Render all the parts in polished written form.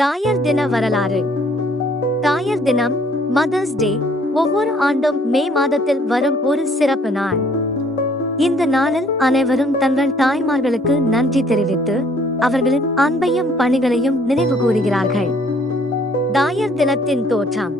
தாயார் தின வரலாறு. தாயார் தினம், மதர்ஸ் டே, ஒவ்வொரு ஆண்டும் மே மாதத்தில் வரும் ஒரு சிறப்பு நாள். இந்த நாளில் அனைவரும் தங்கள் தாய்மார்களுக்கு நன்றி தெரிவித்து அவர்களின் அன்பையும் பணிகளையும் நினைவு கூறுகிறார்கள். தாயார் தினத்தின் தோற்றம்.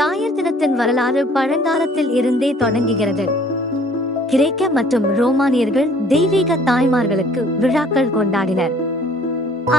தாயார் தினத்தின் வரலாறு பழங்காலத்தில் இருந்தே தொடங்குகிறது. கிரேக்க மற்றும் ரோமானியர்கள் தெய்வீக தாய்மார்களுக்கு விழாக்கள் கொண்டாடினர்.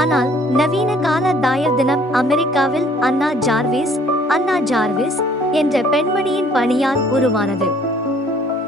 ஆனால் நவீன கால தாயார் தினம் அமெரிக்காவில் அன்னா ஜார்விஸ் என்ற பெண்மணியின் பணியால் உருவானது.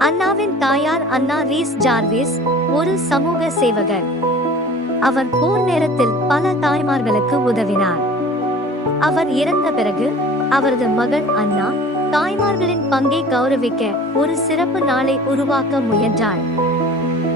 அன்னாவின் தாயார் அன்னா ரீஸ் ஜார்விஸ் ஒரு சமூக சேவகர். அவர் போர் நேரத்தில் பல தாய்மார்களுக்கு உதவினார். அவர் இறந்த பிறகு அவரது மகள் அன்னா தாய்மார்களின் பங்கை கௌரவிக்க ஒரு சிறப்பு நாளை உருவாக்க முயன்றார்.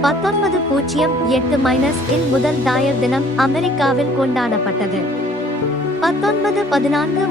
1908 முதல் தாயார் தினம் அமெரிக்காவில் கொண்டாடப்பட்டது. 1914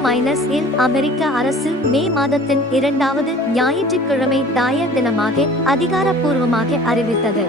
அமெரிக்க அரசு மே மாதத்தின் 2வது ஞாயிற்றுக்கிழமை தாயார் தினமாக அதிகாரப்பூர்வமாக அறிவித்தது.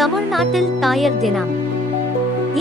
தமிழ்நாட்டில் தாயார் தினம்.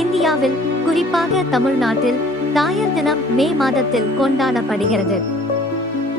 இந்தியாவில், குறிப்பாக தமிழ்நாட்டில் தாயார் தினம் மே மாதத்தில் கொண்டாடப்படுகிறது.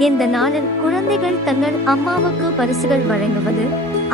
இந்த நாளில் குழந்தைகள் தங்கள் அம்மாவுக்கு பரிசுகள் வழங்குவது,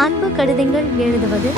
அன்பு கடிதங்கள் எழுதுவது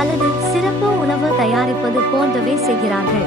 அல்லது சிறப்பு உணவு தயாரிப்பது போன்றவை செய்கிறார்கள்.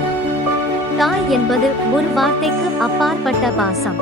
தாய் என்பது ஒரு வார்த்தைக்கு அப்பாற்பட்ட பாசம்.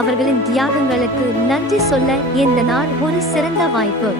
அவர்களின் தியாகங்களுக்கு நன்றி சொல்ல இந்த நாள் ஒரு சிறந்த வாய்ப்பு.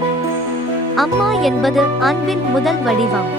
அம்மா என்பது அன்பின் முதல் வடிவம்.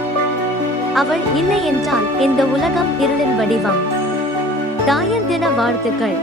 அவள் இல்லை என்றால் இந்த உலகம் இருளின் வடிவம். தாயார் தின வாழ்த்துக்கள்.